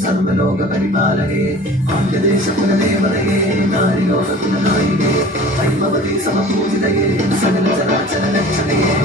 സർവലോക പരിപാലകേ ആദ്യദേശ കുലദേവതയെ നാരിലോക കുലനായികേ ഹൈമവതി സമപൂജിതയെ സകല ചരാചര ലക്ഷണയെ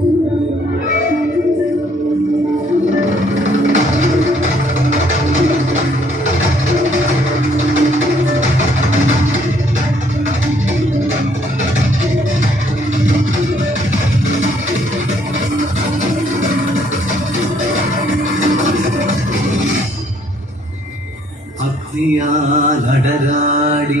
അടരാടി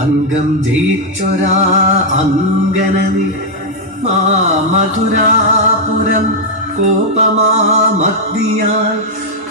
അംഗം ജയിച്ചൊരാ അങ്കനനി ആ മധുരാപുരം കോപമാമഗ്നിയായി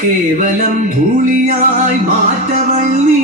കേവലം ധൂളിയായി മാറ്റവൾ നീ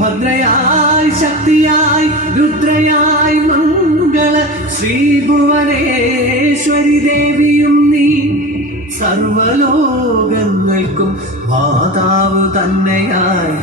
ഭദ്രയായി ശക്തിയായി രുദ്രയായി മംഗള ശ്രീഭുവനേശ്വരി ദേവിയും നീ സർവലോകങ്ങൾക്കും മാതാവ് തന്നെയായി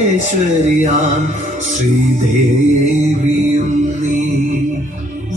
സർവേശ്വരിയാൻ ശ്രീദേവിയും നീ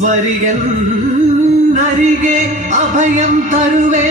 വരികൻ അരികെ അഭയം തരുവേ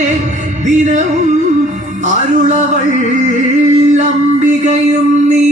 ദിനവും അരുളവൾ അംബികയും നീ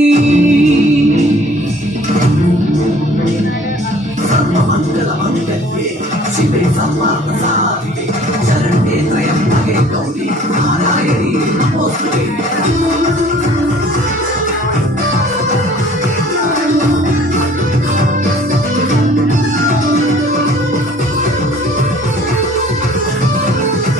സർവമംഗളമംഗല്യേ ശിവേ സർവാർത്ഥസാധികേ ശരണ്യേ ത്രയംബകേ ഗൗരി നാരായണീ നമോസ്തുതേ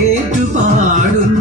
കാവേരിയോളങ്ങളേറ്റുപാടും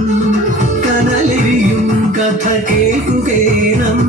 കനലെരിയും കഥ കേൾക്കുകേണം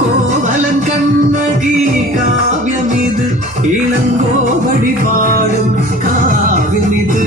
കോവലം കണ്ണകി കാവ്യമിത് ഇളങ്കോവടി പാടും കാവ്യമിത്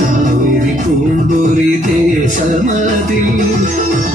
കാവേരി പൂമ്പൊരി ദേശമതിൽ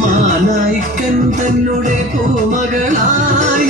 മാനായിക്കൻ തന്നെ പൂമകളായി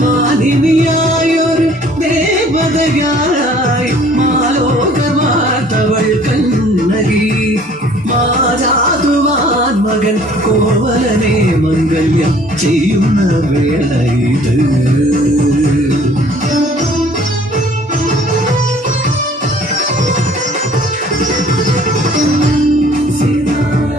മാലിനിയായൊരു ദേവതയായി മാലോകമാതവൾ കണ്ണകി മാതാതുവാൻ മകൻ കോവലനെ മംഗല്യം ചെയ്യുന്ന വേള ഇത്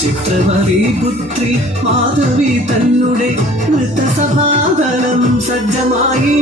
ചിത്രമറി പുത്രി മാധവി തന്നെ നൃത്തസഭാതലം സജ്ജമായി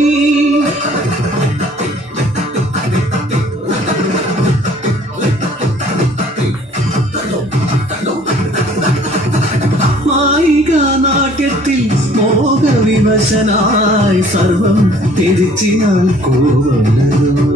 മായിക നാട്യത്തിൽ മോഹവിവശനായി സർവം തിരിച്ചിനാൻ കോവലനും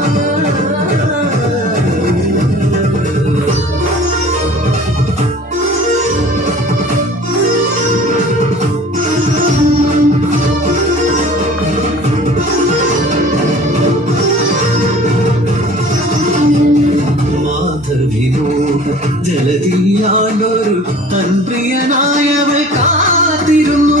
ജലതിയാണ്ടൊരു തൻ പ്രിയനായവൾ കാത്തിരുന്നു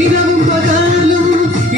ഇരവും പകലും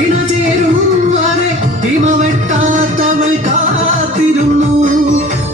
ഇണചേരും വരെ ഹിമവെട്ടാത്തവൾ കാത്തിരുന്നു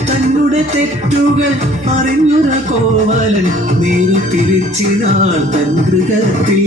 തന്നെ തെറ്റുകൾ അറിഞ്ഞൊര കോവലൻ നേരി തിരിച്ചിനാൾ തൻ ഗൃഹത്തിൽ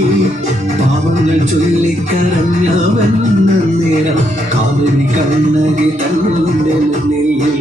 പാവങ്ങൾ ചൊല്ലിക്കരഞ്ഞവൻ നേരം കാവലി കണ്ണകി തന്റെ മുന്നിൽ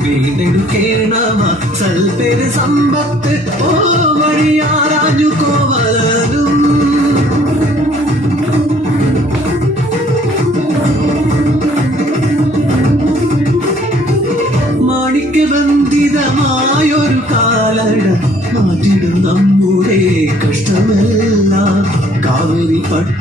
വീടെടുക്കേണമ സൽപേര് സമ്പത്ത് ഓ വഴിയാരാഞ്ഞു കോവലനും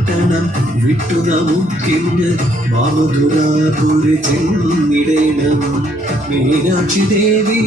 പട്ടണം വിട്ടു നമുക്കിന്ന് മധുരാപുരി ചെന്നിടണം. മീനാക്ഷി ദേവി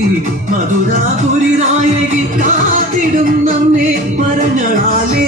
മധുരാപുരി നായകി കാത്തിടും നമ്മെ മരങ്ങളാലേ.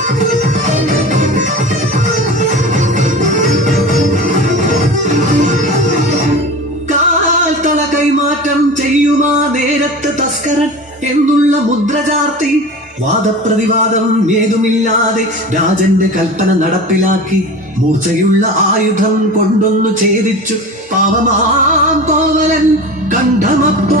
കൈമാറ്റം ചെയ്യുമാ നേരത്ത് തസ്കരൻ എന്നുള്ള മുദ്ര ചാർത്തി വാദപ്രതിവാദം ഏതുമില്ലാതെ രാജന്റെ കൽപ്പന നടപ്പിലാക്കി മൂർച്ചയുള്ള ആയുധം കൊണ്ടൊന്നു ഛേദിച്ചു പാവമാം കോവലൻ കണ്ഠമപ്പോ.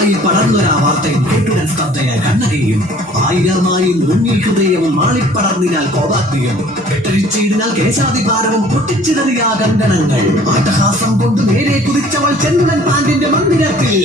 ായി പടർന്നൊരാ വാർത്തയും കേട്ടുടൻ സ്തബ്ധയായി കണ്ണകയും ആയിരമായി മുന്നിൽ ഹൃദയവും മാളിപ്പടർന്നിനാൽ കോപാഗ്നിയും കെട്ടഴിച്ചിടിനാൽ കേശാതിഭാരവും പൊട്ടിച്ചിടറിയാ കങ്കണങ്ങൾ. ആട്ടഹാസം കൊണ്ട് നേരെ കുതിച്ചവൾ ചെന്നുടൻ പാൻറിന്റെ മന്ദിരത്തിൽ.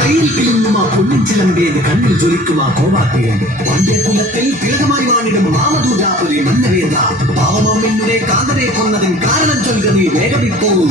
കയ്യിൽ കിളുങ്ങുമാ പൊന്നിൻ ചിലമ്പേത് കണ്ണിൽ ജ്വലിക്കുമാ കോപാഗ്നിയും വന്ദേ കുലത്തിൽ തിലകമായി വാണിടും മാമധൂരാപുരി മന്നവേദ. പാവമാം എന്നുടെ കാന്തരെ കൊന്നതിൻ കാരണം ചൊൽക നീ വേഗമിപ്പോൾ.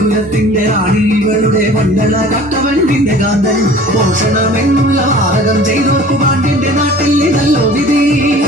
കുലത്തിന്റെ റാണി ഇവളുടെ മണ്ഡല കട്ടവണ്ടിന്റെ കാന്തൻ പോഷണമെന്നുള്ള വാതകം ചെയ്തോർക്കു പാണ്ഡ്യന്റെ നാട്ടിൽ നല്ലോ വിധി.